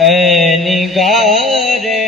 ऐ निगारे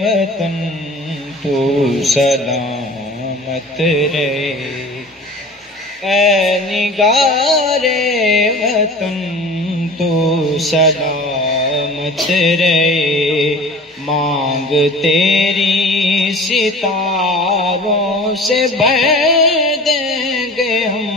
वतन तू सलामत रहे, ऐ निगारे वतन तू सलामत रहे। मांग तेरी सितारों से भर देंगे हम,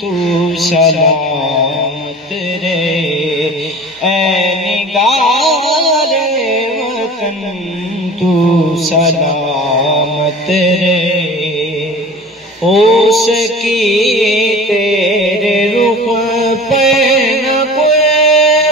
तू सलामत रहे। ऐ निगारे वतन तू सलामत रहे। उसकी तेरे रुख पे न कोई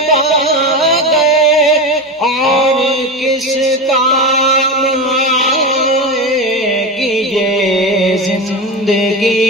बात है, और किस काम आएगी ये जिंदगी।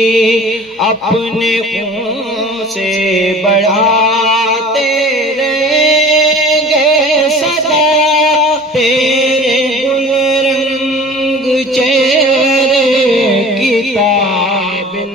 अपने खून से बढ़ाते रहेंगे सदा तेरे गुलरंग चेहरे की ताबिंदगी।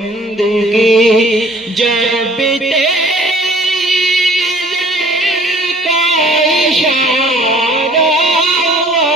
जब तेरी का इशारा हुआ,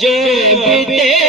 जब तेरी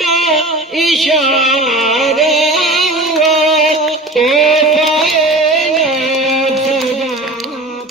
का इशारा हुआ, तो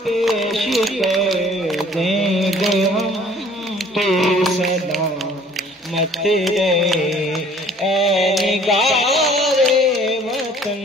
पेश कर देंगे हम, तो सलामत रहे। ऐ निगारे वतन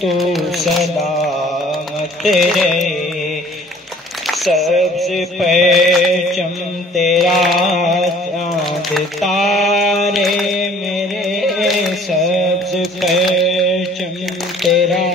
तो सलामत रहे। सब्ज परचम तेरा चाँद तारे मेरे, सब्ज परचम तेरा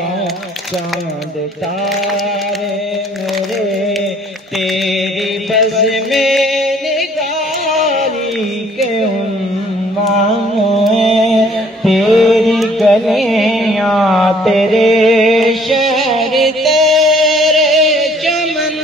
चाँद तारे मेरे। तेरी बज़ में निगारी के उन्वान, तेरी गलियां तेरे शहर तेरे चमन,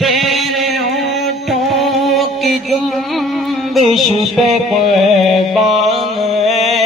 तेरे होठों की जुम्बिश पे कुर्बान है।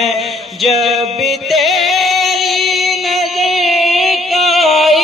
जब तेरी नज़र का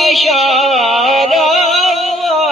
इशारा हुआ,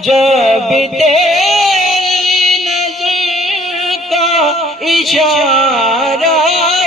जब तेरी नज़र का इशारा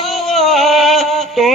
हुआ, तो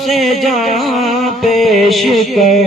से जहाँ पेश कर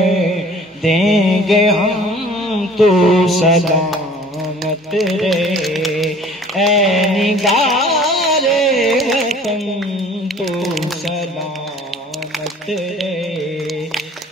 देंगे हम, तो सलामत रहे। ऐ निगारे वतन तो सलामत रहे,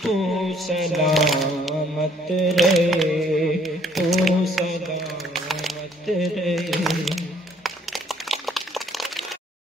तो सलामत रहे, तो सलामत रहे।